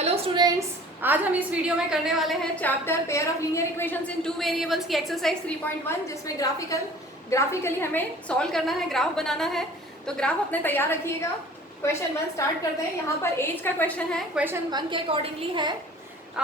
Hello students, आज हम इस वीडियो में करने वाले हैं chapter pair of linear equations in two variables की एक्सरसाइज 3.1, जिसमें ग्राफिकली हमें सॉल्व करना है, ग्राफ बनाना है। तो ग्राफ अपने तैयार रखिएगा। क्वेश्चन 1 स्टार्ट करते हैं। यहाँ पर एज का क्वेश्चन है। क्वेश्चन 1 के अकॉर्डिंगली है,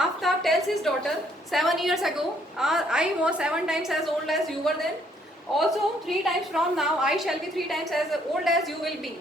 Aftab tales his daughter 7 years ago I was 7 times as old as you were then, also 3 times from now I shall be 3 times as old as you will be.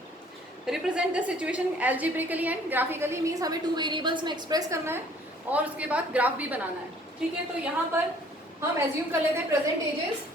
Represent the situation algebraically and graphically. Means हमें two variables में express करना है और उसके बाद graph भी बनाना है। ठीक है, तो यहाँ पर हम एज्यूम कर लेते हैं present ages.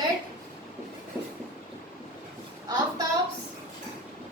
Let Aftab's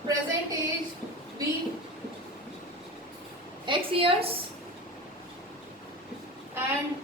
present age be x years and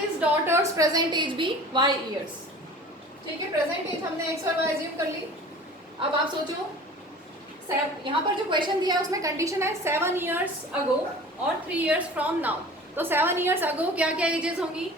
his daughter's present age भी y years। ठीक है, प्रेजेंट एज हमने x और y एज्यूम कर ली। अब आप सोचो, यहाँ पर जो क्वेश्चन दिया है उसमें कंडीशन है 7 years ago और 3 years from now। तो 7 years ago क्या क्या एजेस होंगी?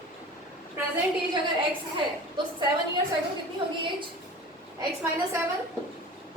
प्रेजेंट एज अगर x है तो 7 years ago कितनी होगी एज? x माइनस 7,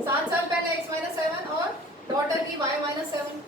7 साल पहले x माइनस 7 और डॉटर की y माइनस 7।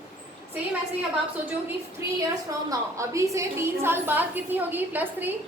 सेम ऐसे ही अब आप सोचो कि 3 years from now, अभी से 3 साल बाद कितनी होगी? +3।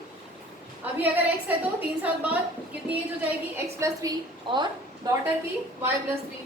अभी अगर x है तो 3 साल बाद कितनी एज हो जाएगी? x +3 और डॉटर की y +3।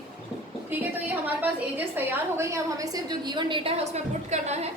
ठीक है, तो ये हमारे पास एजेस तैयार हो गई। अब हमें सिर्फ जो गिवन डेटा है उसमें पुट करना है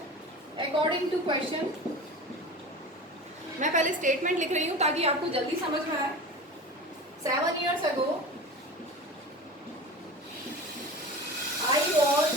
अकॉर्डिंग टू क्वेश्चन। मैं पहले स्टेटमेंट लिख रही हूँ ताकि आपको जल्दी समझ में आए। 7 years ago I was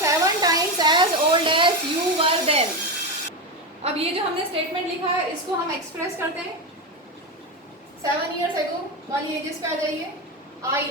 7 times as old as you were then। अब ये जो हमने स्टेटमेंट लिखा है इसको हम एक्सप्रेस करते हैं 7 years ago वाली एजेस पे आ जाइए। I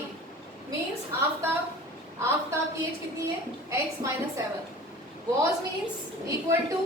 मीन्स आफ्ताब की एज कितनी है? x minus 7। was means equal to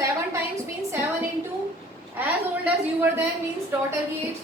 7 times means 7 into as old as you were then means daughter की एज।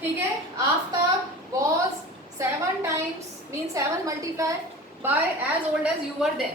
ठीक है, Aftab was 7 times means 7 multiply by as old as you were then,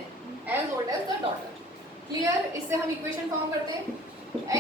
as old as the daughter। क्लियर? इससे हम equation form करते हैं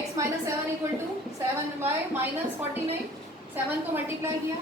x minus 7 equal to 7y minus 49। 7 को मल्टीप्लाई किया।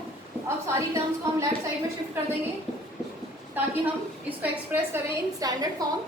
अब सारी टर्म्स को हम लेफ्ट साइड में शिफ्ट कर देंगे ताकि हम इसको एक्सप्रेस करें इन स्टैंडर्ड फॉर्म।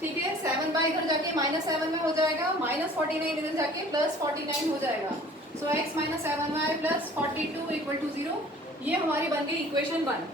ठीक है, 7y इधर जाके -7 में हो जाएगा, -49 इधर जाके +49 हो जाएगा। So x minus 7y plus 42 equal to 0। ये हमारी बन गई equation 1।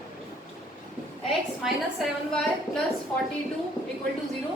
x minus 7y plus 42 equal to 0,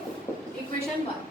equation 1।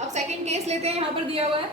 अब सेकेंड केस लेते हैं। यहाँ पर दिया हुआ है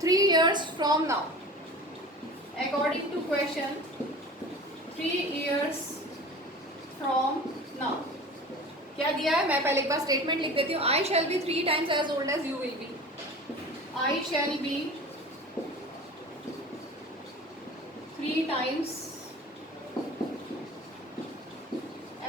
3 years from now, according to question 3 years from now क्या दिया है? मैं पहले एक बार स्टेटमेंट लिख देती हूँ। I shall be 3 times as old as you will be। I shall be 3 times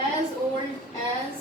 as old as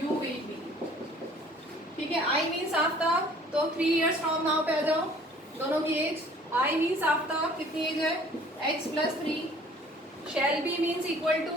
you will be। ठीक है, I मीन्स आफ्ताब, तो 3 years from now पे आ जाओ दोनों की एज। I मीन्स आफ्ताब कितनी एज है? x plus 3। shall be means equal to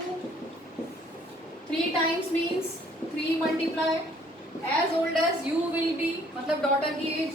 3 times means 3 multiply as old as you will be मतलब डॉटर की एज।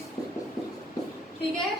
ठीक है,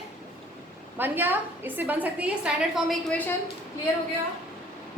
बन गया। इससे बन सकती है स्टैंडर्ड फॉर्म में इक्वेशन। क्लियर हो गया?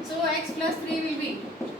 So x plus 3 will be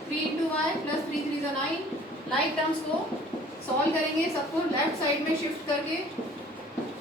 3 into y plus 3 3 9। Like terms को सॉल्व करेंगे, सबको लेफ्ट साइड में शिफ्ट करके।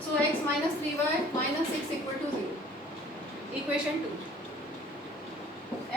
So x minus 3y minus 6 equal to 0, equation 2।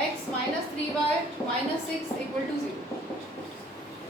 x minus 3y minus 6 equal to 0।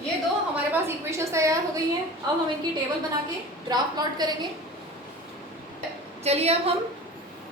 ये दो हमारे पास इक्वेशंस तैयार हो गई हैं। अब हम इनकी टेबल बना के ग्राफ प्लॉट करेंगे। चलिए, अब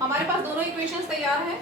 हमारे पास दोनों इक्वेशंस तैयार हैं।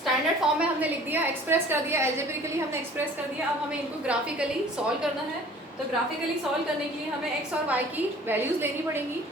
स्टैंडर्ड फॉर्म में हमने लिख दिया, एक्सप्रेस कर दिया, एल्जेब्रिकली हमने एक्सप्रेस कर दिया। अब हमें इनको ग्राफिकली सॉल्व करना है। तो ग्राफिकली सॉल्व करने के लिए हमें x और y की वैल्यूज़ लेनी पड़ेंगी।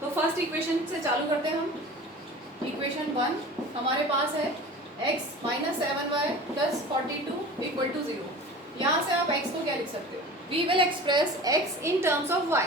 तो फर्स्ट इक्वेशन से चालू करते हैं हम। इक्वेशन 1 हमारे पास है x minus 7y plus 42 equal to 0। यहाँ से आप x को क्या लिख सकते हो? We will express x in terms of y।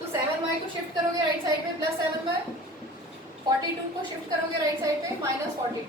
तो 7y को शिफ्ट करोगे राइट प्लस 7/42 को शिफ्ट करोगे राइट साइड पे -42।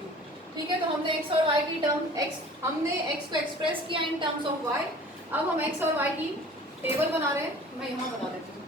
ठीक है, तो हमने एक्स और वाई की टर्म हमने एक्स को एक्सप्रेस किया इन टर्म्स ऑफ वाई। अब हम एक्स और वाई की टेबल बना रहे हैं, मैं यहाँ बना देती हूँ,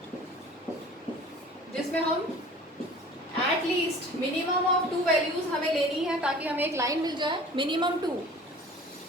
जिसमें हम at least minimum of 2 values हमें लेनी है ताकि हमें एक लाइन मिल जाए। मिनिमम 2,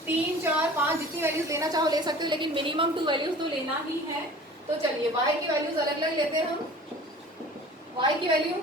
3, 4, 5 जितनी वैल्यूज लेना चाहो ले सकते हो, लेकिन मिनिमम 2 वैल्यूज तो लेना ही है। तो चलिए y की वैल्यूज अलग अलग लेते हैं हम। y की वैल्यू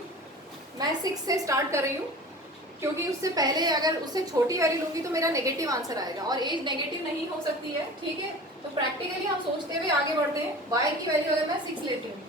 मैं 6 से स्टार्ट कर रही हूँ, क्योंकि उससे पहले अगर उससे छोटी वैल्यू लूँगी तो मेरा नेगेटिव आंसर आएगा और एज नेगेटिव नहीं हो सकती है। ठीक है, तो प्रैक्टिकली हम सोचते हुए आगे बढ़ते हैं। y की वैल्यू अगर मैं 6 लेती हूँ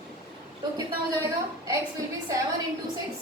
तो कितना हो जाएगा, x will B 7 × 6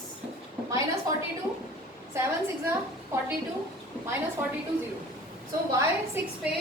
-42, 7 6 42 -42 0। So y 6 पे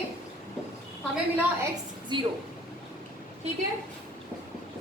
हमें मिला x 0। ठीक है,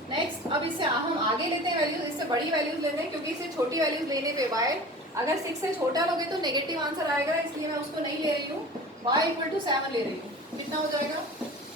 नेक्स्ट अब इससे हम आगे लेते हैं वैल्यूज, इससे बड़ी वैल्यूज लेते हैं, क्योंकि इससे छोटी वैल्यूज लेने पे y अगर 6 से छोटा लोगे तो नेगेटिव आंसर आएगा, इसलिए मैं उसको नहीं ले रही हूँ। y = 7 ले रही हूँ। कितना हो जाएगा,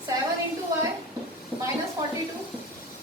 7 × y -42,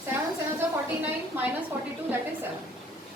7 7 49 -42 दैट इज 7।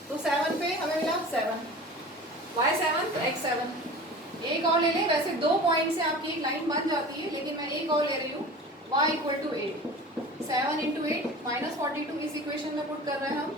तो 7 पे हमें मिला 7, y 7 तो x 7। एक और ले लें, वैसे 2 पॉइंट से आपकी एक लाइन बन जाती है, लेकिन मैं एक और ले रही हूँ। y = 8, 7 × 8 -42 इस इक्वेशन में पुट कर रहे हैं हम।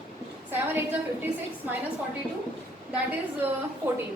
7 8 56 -42 दैट इज 14।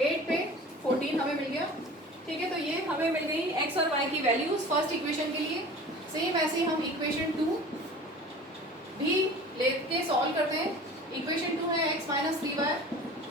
8 पे 14 हमें मिल गया। ठीक है, तो ये हमें मिल गई x और y की वैल्यूज फर्स्ट इक्वेशन के लिए। सेम ऐसे ही हम इक्वेशन 2 भी लेके सॉल्व करते हैं। इक्वेशन 2 है x - 3y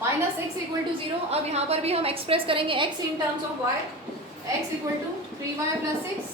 -x = 0। अब यहाँ पर भी हम एक्सप्रेस करेंगे x in terms of y। x = 3y + 6,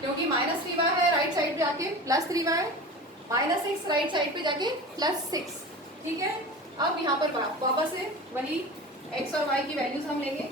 क्योंकि -3y है राइट साइड पे जाके +3y, -6 राइट साइड पे जाके +6। ठीक है, अब यहाँ पर वापस से वही x और y की वैल्यूज हम लेंगे।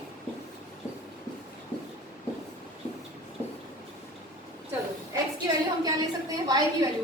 चलो x की वैल्यू हम क्या ले सकते हैं, y की वैल्यू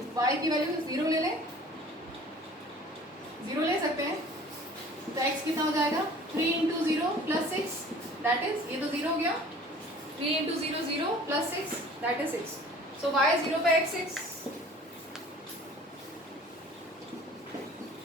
0 ले लें, 0 ले सकते हैं। तो x कितना हो जाएगा, 3 × 0 + 6 दैट इज, ये तो 0 हो गया, 3 × 0 0 + 6 दैट इज 6। सो y 0 पे x 6,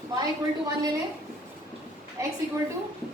y = 1 ले लें, x =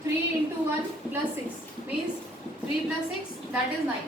3 × 1 + 6 means 3 + 6 that is 9।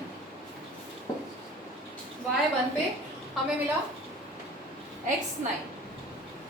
y 1 पे हमें मिला x 9।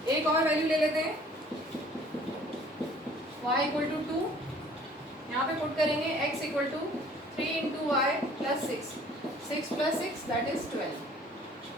एक और वैल्यू ले लेते हैं, y = 2, यहाँ पे पुट करेंगे x = 3 × y + 6, 6 + 6 that is 12।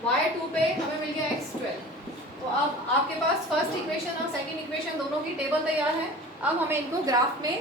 y 2 पे हमें मिल गया x 12। तो अब आपके पास फर्स्ट इक्वेशन और सेकंड इक्वेशन दोनों की टेबल तैयार है। अब हमें इनको ग्राफ में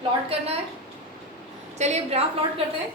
प्लॉट करना है। चलिए ग्राफ प्लॉट करते हैं।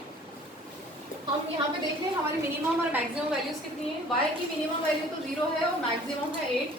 हम यहाँ पे देख लें हमारी मिनिमम और मैक्सिमम वैल्यूज कितनी है। y की मिनिमम वैल्यू तो 0 है और मैक्सिमम है 8।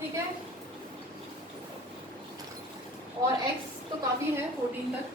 ठीक है, और x तो काफ़ी है 14 तक।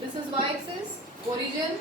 This is y axis, origin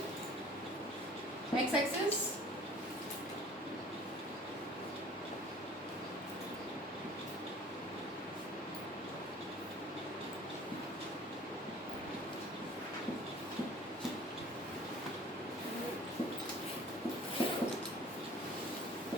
x axis,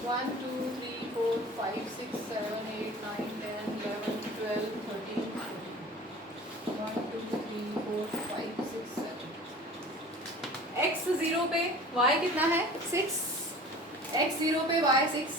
one 2 3 4 5 6 7 8 9 10 11 12 13 14 1 2 3 4 5 6 7। x 0 पे y कितना है 6, x 0 पे y 6,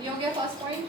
ये हो गया फर्स्ट पॉइंट।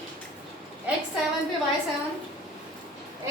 x 7 पे y 7,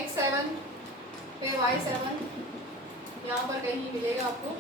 x 7 पे y 7 यहाँ पर कहीं मिलेगा आपको।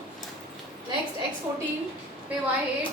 नेक्स्ट x 14 पे y 8,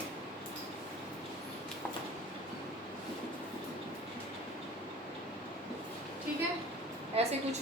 ठीक है, ऐसे कुछ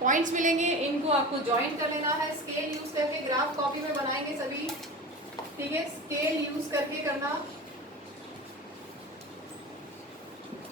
पॉइंट्स मिलेंगे, इनको आपको ज्वाइन कर लेना है। स्केल यूज करके ग्राफ कॉपी में बनाएंगे सभी। ठीक है, स्केल यूज करके करना।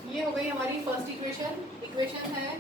ये हो गई हमारी फर्स्ट इक्वेशन। इक्वेशन है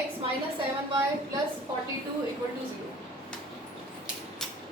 x - 7y + 42 = 0।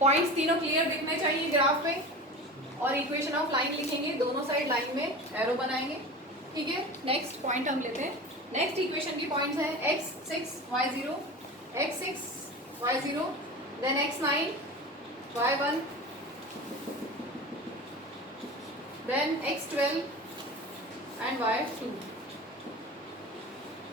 पॉइंट्स तीनों क्लियर दिखने चाहिए ग्राफ पे, और इक्वेशन ऑफ लाइन लिखेंगे, दोनों साइड लाइन में एरो बनाएंगे। ठीक है, नेक्स्ट पॉइंट हम लेते हैं। नेक्स्ट इक्वेशन की पॉइंट्स हैं x 6 y 0, x 6 y 0, then x 9 y 1, then x 12 and y 2।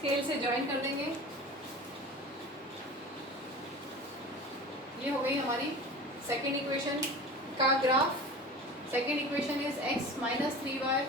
Scale से ज्वाइन कर देंगे। ये हो गई हमारी सेकेंड इक्वेशन का graph. Second equation is x minus 3y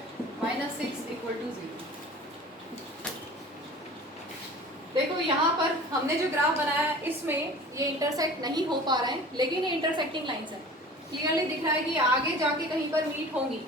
minus 6 equal to 0। देखो यहाँ पर हमने जो ग्राफ बनाया है इसमें ये इंटरसेक्ट नहीं हो पा रहे हैं, लेकिन ये इंटरसेक्टिंग लाइंस है। क्लियरली दिख रहा है कि आगे जाके कहीं पर मीट होंगी,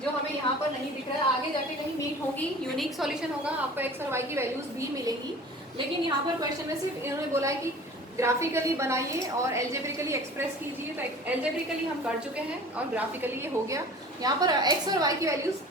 जो हमें यहाँ पर नहीं दिख रहा है आगे जाके कहीं मीट होगी। यूनिक सॉल्यूशन होगा, आपको x और y की वैल्यूज भी मिलेंगी। लेकिन यहाँ पर क्वेश्चन में सिर्फ इन्होंने बोला है कि ग्राफिकली बनाइए और एल्जेब्रिकली एक्सप्रेस कीजिए। तो एल्जेब्रिकली हम कर चुके हैं और ग्राफिकली ये हो गया। यहाँ पर x और y की वैल्यूज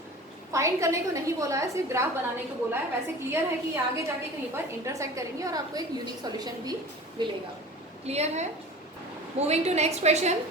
फाइंड करने को नहीं बोला है, सिर्फ ग्राफ बनाने को बोला है। वैसे क्लियर है कि ये आगे जाके कहीं पर इंटरसेक्ट करेंगे और आपको एक यूनिक सॉल्यूशन भी मिलेगा। क्लियर है? Moving to next question.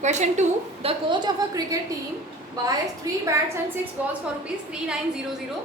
Question 2, the coach of a cricket team buys 3 bats and 6 balls for rupees 3900.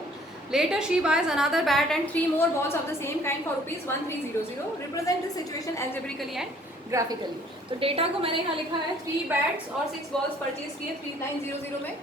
Later she buys another bat and 3 more balls of the same kind for rupees 1300. Represent this situation algebraically and graphically. तो data को मैंने यहाँ लिखा है 3 bats और 6 balls purchase किए 3900 में,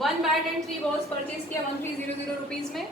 1 bat and 3 balls purchase किया 1300 रुपीज़ में,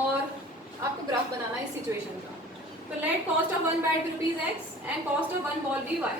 और आपको ग्राफ बनाना है इस सिचुएशन का। तो let cost of 1 bat rupees x and cost of 1 ball भी y।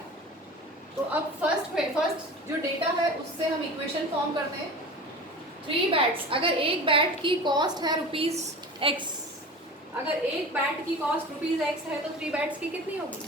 तो अब फर्स्ट जो डेटा है उससे हम इक्वेशन फॉर्म करते हैं। 3 बैट्स, अगर एक बैट की कॉस्ट है रुपीज़ एक्स, अगर एक बैट की कॉस्ट रुपीज़ एक्स है तो 3 बैट्स की कितनी होगी?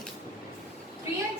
3x।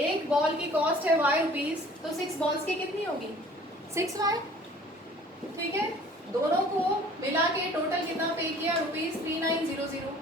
एक बॉल की कॉस्ट है y रुपीज़, तो 6 बॉल्स की कितनी होगी? 6y। ठीक है, दोनों को मिला के टोटल कितना पे किया? रुपीज़ 3900।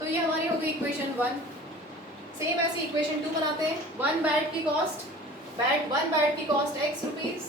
तो ये हमारी हो गई इक्वेशन 1। सेम ऐसी इक्वेशन 2 बनाते हैं। 1 बैट की कॉस्ट, 1 बैट की कॉस्ट x रुपीज़,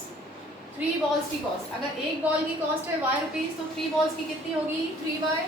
3 बॉल्स की कॉस्ट, अगर एक बॉल की कॉस्ट है y रुपीज़ तो 3 बॉल्स की कितनी होगी? 3y,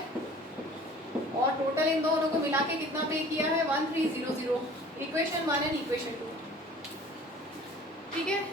और टोटल इन दोनों को मिला के कितना पे किया है? 1300। Equation 1 and equation 2। ठीक है,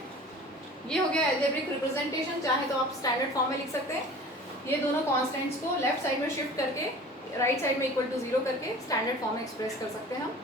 ये हो गया एल्जेब्रिक रिप्रेजेंटेशन। चाहे तो आप स्टैंडर्ड फॉर्म में लिख सकते हैं। ये दोनों कॉन्स्टेंट्स को लेफ्ट साइड में शिफ्ट करके राइट साइड में इक्वल टू 0 करके स्टैंडर्ड फॉर्म में एक्सप्रेस कर सकते हैं हम।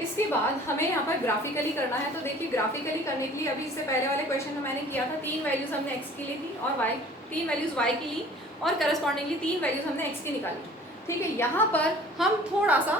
इसके बाद हमें यहाँ पर ग्राफिकली करना है। तो देखिए ग्राफिकली करने के लिए अभी इससे पहले वाले क्वेश्चन में मैंने किया था 3 वैल्यूज़ हमने x की ली थी और y, 3 वैल्यूज़ y की ली और करस्पॉन्डिंगली 3 वैल्यूज़ हमने x की निकाली। ठीक है, यहाँ पर हम थोड़ा सा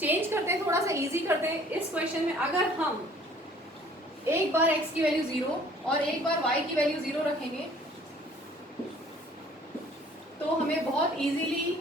चेंज करते हैं, थोड़ा सा ईजी करते हैं। इस क्वेश्चन में अगर हम एक बार x की वैल्यू 0 और एक बार y की वैल्यू 0 रखेंगे तो हमें बहुत ईजीली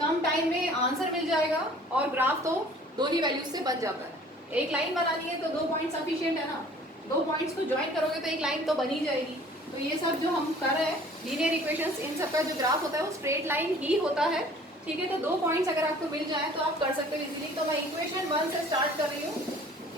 कम टाइम में आंसर मिल जाएगा और ग्राफ तो 2 ही वैल्यूज से बन जाता है। एक लाइन बनानी है तो 2 पॉइंट सफिशिएंट है ना, 2 पॉइंट्स को ज्वाइन करोगे तो एक लाइन तो बन ही जाएगी। तो ये सब जो हम कर रहे हैं लीनियर इक्वेशंस, इन सब का जो ग्राफ होता है वो स्ट्रेट लाइन ही होता है। ठीक है, तो 2 पॉइंट्स अगर आपको मिल जाए तो आप कर सकते हो इजीली। तो मैं इक्वेशन 1 से स्टार्ट कर रही हूँ।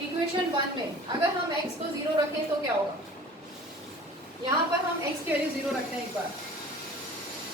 इक्वेशन 1 में अगर हम x को 0 रखें तो क्या होगा? यहाँ पर हम x की वैल्यू 0 रखते हैं एक बार।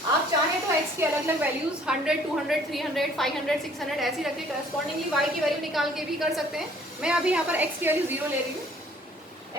आप चाहें तो x की अलग अलग वैल्यूज 100, 200, 300, 500, 600 ऐसी रखें। करस्पॉन्डिंगली y की वैल्यू निकाल के भी कर सकते हैं। मैं अभी यहाँ पर x की वैल्यू 0 ले रही हूँ।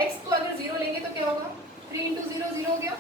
x को अगर 0 लेंगे तो क्या होगा? 3 इंटू 0 0 हो गया,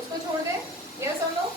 उसको छोड़ दें। यस हम लोग,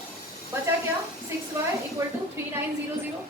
बचा क्या? 6y equal to 3900।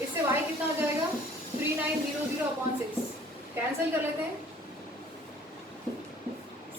इससे y कितना आ जाएगा? 3900 अपॉन 6। कैंसिल कर लेते हैं।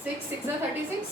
6 6 36,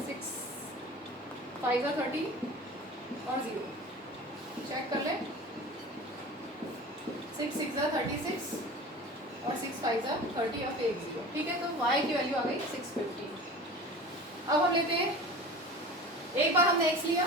6 5 30 और 0। चेक कर लें। 6 6 36 और 6 5 30 और 1 0। ठीक है, तो y की वैल्यू आ गई 650। अब हम लेते हैं, एक बार हमने x लिया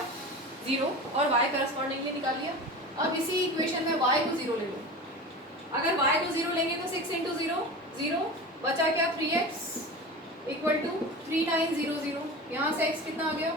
0 और y करस्पॉन्डिंगली निकाल लिया। अब इसी इक्वेशन में y को 0 ले लो। अगर y को 0 लेंगे तो 6 इंटू 0 0, बचा क्या? 3x equal to 3900। यहाँ से x कितना आ गया?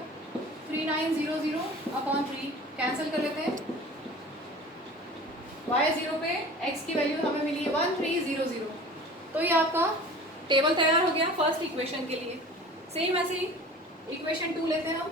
3900 अपॉन 3। कैंसिल कर लेते हैं। y0 पे x की वैल्यू हमें मिली है 1300। तो ये आपका टेबल तैयार हो गया फर्स्ट इक्वेशन के लिए। सेम ऐसे इक्वेशन 2 लेते हैं हम।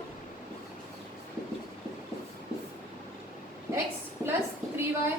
x plus 3y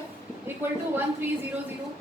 equal to 1300।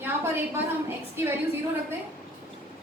यहाँ पर एक बार हम x की वैल्यू 0 रख दें।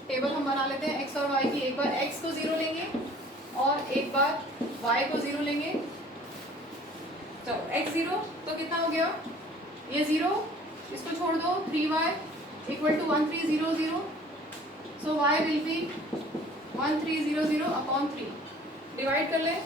टेबल हम बना लेते हैं x और y की। एक बार x को 0 लेंगे और एक बार y को 0 लेंगे। तो x 0 तो कितना हो गया? ये 0, इसको छोड़ दो। 3y equal to 1300। So y will be 1300 upon 3। Divide कर लें,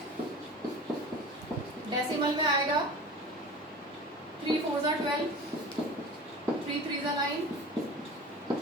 डेसिमल में आएगा 3 4 ज़ा 12, 3 3 ज़ा 9,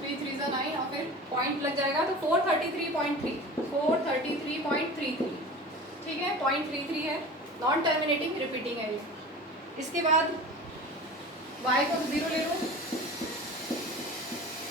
3 3 ज़ा 9 और फिर पॉइंट लग जाएगा तो 433.3, 433.33, ठीक है, 0.33 है, नॉन टर्मिनेटिंग रिपीटिंग है। इसके बाद y को 0 ले लो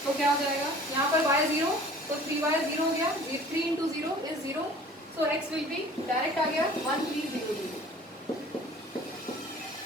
तो क्या हो जाएगा, यहाँ पर y 0 तो 3y 0 हो गया, 3 into 0 is 0, so x will be direct आ गया 1300।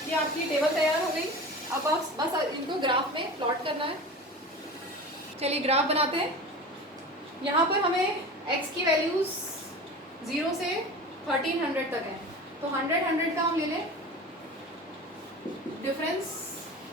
ये आपकी टेबल तैयार हो गई। अब आप बस इनको ग्राफ में प्लॉट करना है। चलिए ग्राफ बनाते हैं। यहाँ पर हमें x की वैल्यूज 0 से 1300 तक है, तो 100 का हम ले लें डिफरेंस।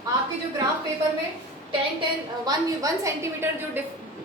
आपके जो ग्राफ पेपर में 1 सेंटीमीटर जो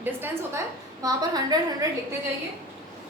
डिस्टेंस होता है वहाँ पर 100 लिखते जाइए,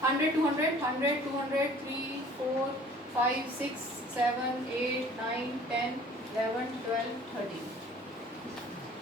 100 200 100 200 3 4 5 6 7 8 9 10 11 12 13,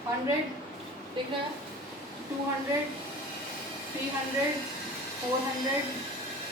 100 लिख रहा है, 200 300 400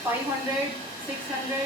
500 600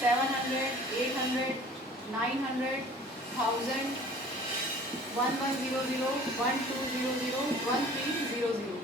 700 800 900 1000 1100 1200 1300।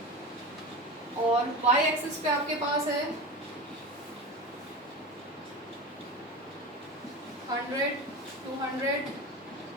और y एक्सिस पे आपके पास है 100 200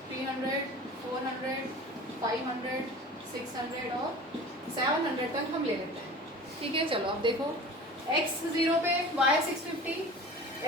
300 400 500 600 और 700 तक हम ले लेते हैं, ठीक है। चलो अब देखो, x 0 पे y 650,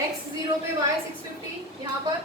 x 0 पे y 650 यहाँ पर,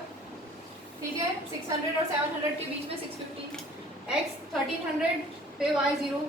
ठीक है, 600 और 700 के बीच में 650, x 1300 पे y 0,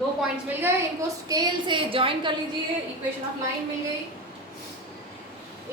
2 पॉइंट्स मिल गए, इनको स्केल से ज्वाइन कर लीजिए, इक्वेशन ऑफ लाइन मिल गई।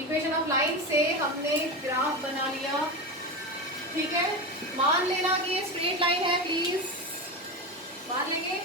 इक्वेशन ऑफ लाइन से हमने ग्राफ बना लिया, ठीक है। मान लेना कि ये स्ट्रेट लाइन है, प्लीज मान लेंगे।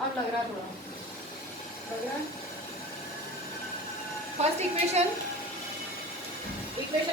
अब लग रहा थोड़ा लग रहा। First equation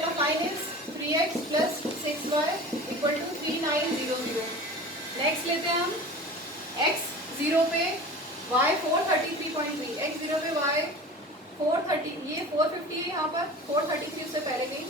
of line is 3x plus 6y equal to 3900। Next लेते हैं हम x 0 पे y 433.3, x 0 पे y 430, ये 450 है यहाँ पर, 433 उससे पहले गई,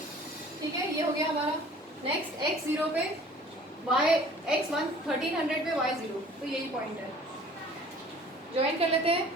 ठीक है, ये हो गया हमारा। नेक्स्ट x 0 पे y x 1300 पे y 0, तो यही पॉइंट है, ज्वाइन कर लेते हैं।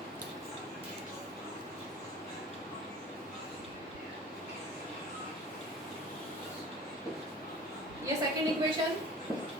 ये second equation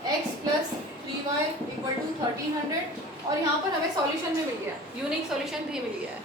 x plus 3y equal to 1300, और यहाँ पर हमें सॉल्यूशन भी मिल गया, यूनिक सॉल्यूशन भी मिल गया है,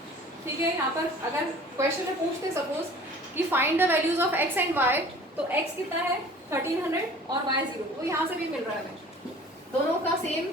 ठीक है। यहाँ पर अगर क्वेश्चन में पूछते सपोज कि find the values of x and y, तो x कितना है 1300 और y 0, वो यहाँ से भी मिल रहा है हमें, दोनों का सेम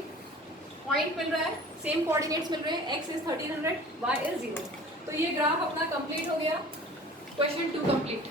पॉइंट मिल रहा है, सेम कोऑर्डिनेट्स मिल रहे हैं, x इज 1300 y इज 0। तो ये ग्राफ अपना कंप्लीट हो गया, question 2 complete.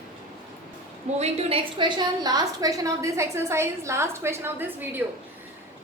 Moving to next question, last question of this exercise, last question of this video.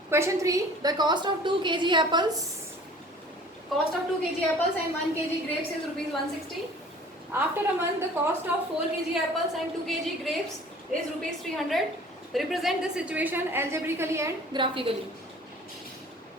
Question 3, the cost of 2 kg apples, and 1 kg grapes is rupees 160. After a month, the cost of 4 kg apples and 2 kg grapes is rupees 300. Represent the situation algebraically and graphically.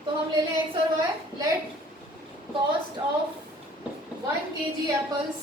तो हम ले लें x और y. Let cost of 1 kg apples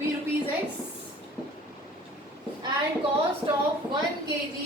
be rupees x and cost of 1 kg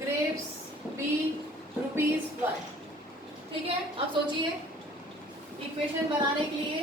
grapes be rupees y, ठीक है। अब सोचिए equation बनाने के लिए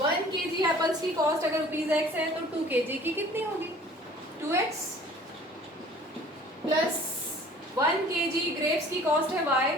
1 kg एप्पल्स की कॉस्ट अगर रुपीज x है तो 2 kg की कितनी होगी, 2x प्लस 1 kg ग्रेप्स की कॉस्ट है y,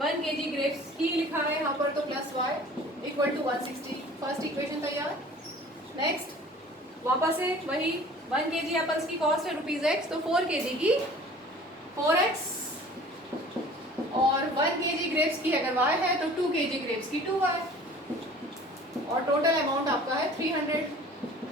1 kg ग्रेप्स की लिखा है यहाँ पर तो plus y equal to 160। First equation तैयार। नेक्स्ट वापस से वही 1 kg एप्पल्स की कॉस्ट है रुपीज x, तो 4 kg की 4x और 1 kg ग्रेप्स की अगर y है तो 2 kg ग्रेप्स की 2y, और टोटल अमाउंट आपका है 300।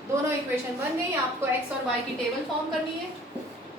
दोनों इक्वेशन बन गई, आपको x और y की टेबल फॉर्म करनी है।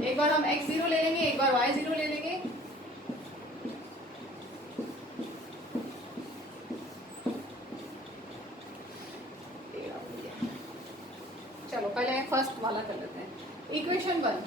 एक बार हम x0 ले लेंगे, एक बार y0 ले लेंगे। चलो पहले फर्स्ट वाला कर लेते हैं। Equation 1,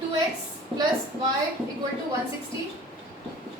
2 2x plus y equal to 160।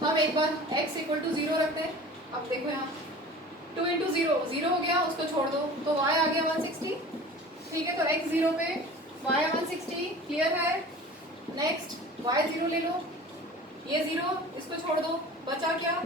हम एक बार x इक्वल टू 0 रखते हैं। अब देखो यहाँ 2 इंटू 0 0 हो गया, उसको छोड़ दो तो y आ गया 160। ठीक है, तो x 0 पे y 160 क्लियर है। नेक्स्ट y 0 ले लो, ये 0 इसको छोड़ दो, बचा क्या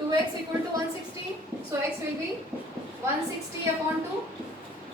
2x equal to 160, so x will be 160 upon 2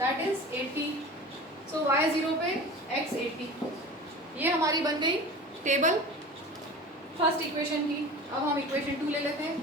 that is 80। So y 0 पे x 80। ये हमारी बन गई टेबल फर्स्ट इक्वेशन की। अब हम इक्वेशन 2 ले लेते हैं।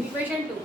Equation 2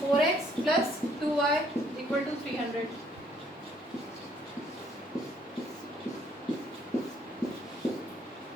4x plus 2y equal to 300।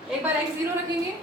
एक बार x 0 रखेंगे,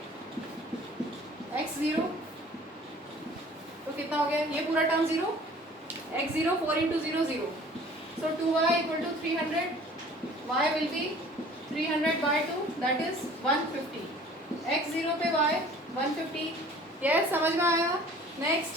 x 0 तो कितना हो गया, ये पूरा term 0, x 0 4 into 0 0, so 2y equal to 300, y will be 300 by 2 that is 150। x 0 पे y 150, यस समझ में आया। नेक्स्ट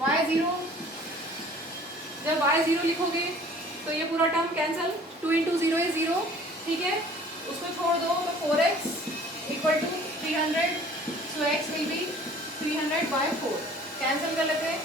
y 0, जब y 0 लिखोगे तो ये पूरा टर्म कैंसिल, 2 इंटू 0 इज 0, ठीक है, उसको छोड़ दो तो 4x equal to 300, so x will be 300 by 4, cancel कर लेते हैं,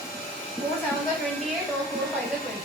4 7 28 और 4 5 20,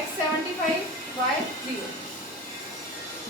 x 75 बाय 0।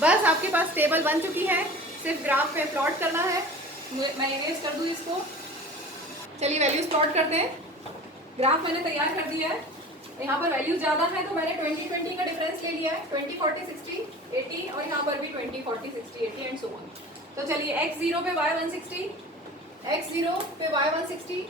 बस आपके पास टेबल बन चुकी है, सिर्फ ग्राफ पे प्लॉट करना है। मैं इरेज कर दूँ इसको, चलिए वैल्यूज प्लॉट करते हैं। ग्राफ मैंने तैयार कर दिया है, यहाँ पर वैल्यूज ज़्यादा है तो मैंने 20 20 का डिफरेंस ले लिया है, 20 40 60 80 और यहाँ पर भी 20 40 60 80 एंड सो ऑन। तो चलिए x 0 पे y 160, x 0 पे y 160,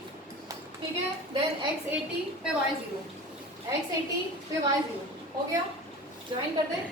ठीक है, देन x 80 पे y 0, x 80 पे y 0 हो गया। ज्वाइन कर दें,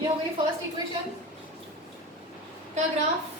ये हो गई फर्स्ट इक्वेशन का ग्राफ।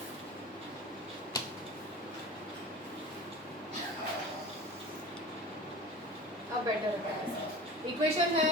अब बेटर है, इक्वेशन है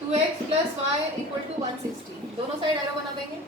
2x plus y equal to 160, दोनों साइड एरो बना देंगे।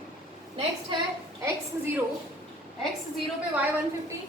नेक्स्ट है x 0 पे y 150,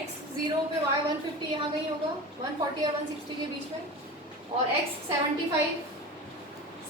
x 0 पे y 150 यहाँ कहीं होगा 140 और 160 के बीच में, और x 75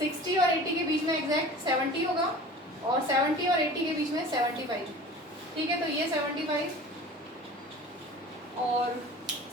60 और 80 के बीच में एग्जैक्ट 70 होगा, और 70 और 80 के बीच में 75, ठीक है, तो ये 75 और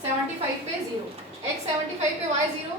75 पे 0, x 75 पे y 0,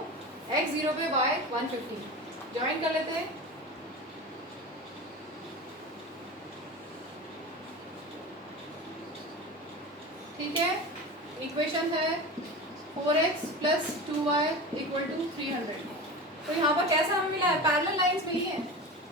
x 0 पे y 150, ज्वाइन कर लेते हैं। ठीक है, इक्वेशन है 4x plus 2y equal to 300। तो यहाँ पर कैसा हमें मिला है, पैरेलल लाइंस मिली है।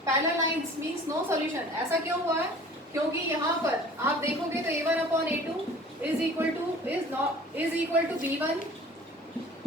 Parallel lines means no solution. ऐसा क्यों हुआ है, क्योंकि यहाँ पर आप देखोगे तो a1 upon a2 is equal to b1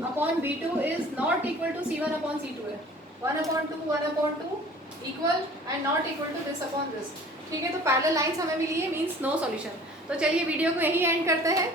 upon b2 is not equal to c1 upon c2 है, 1 upon 2 equal and not equal to this upon this. ठीक है, तो पैरेलल लाइंस हमें मिली है मींस नो सॉल्यूशन। तो चलिए वीडियो को यहीं एंड करते हैं।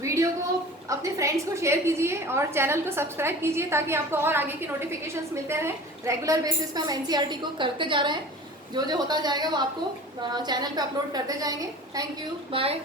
वीडियो को अपने फ्रेंड्स को शेयर कीजिए और चैनल को सब्सक्राइब कीजिए ताकि आपको और आगे की नोटिफिकेशंस मिलते रहें। रेगुलर बेसिस पे हम एनसीईआरटी को करते जा रहे हैं, जो जो होता जाएगा वो आपको चैनल पे अपलोड करते जाएंगे। Thank you, bye.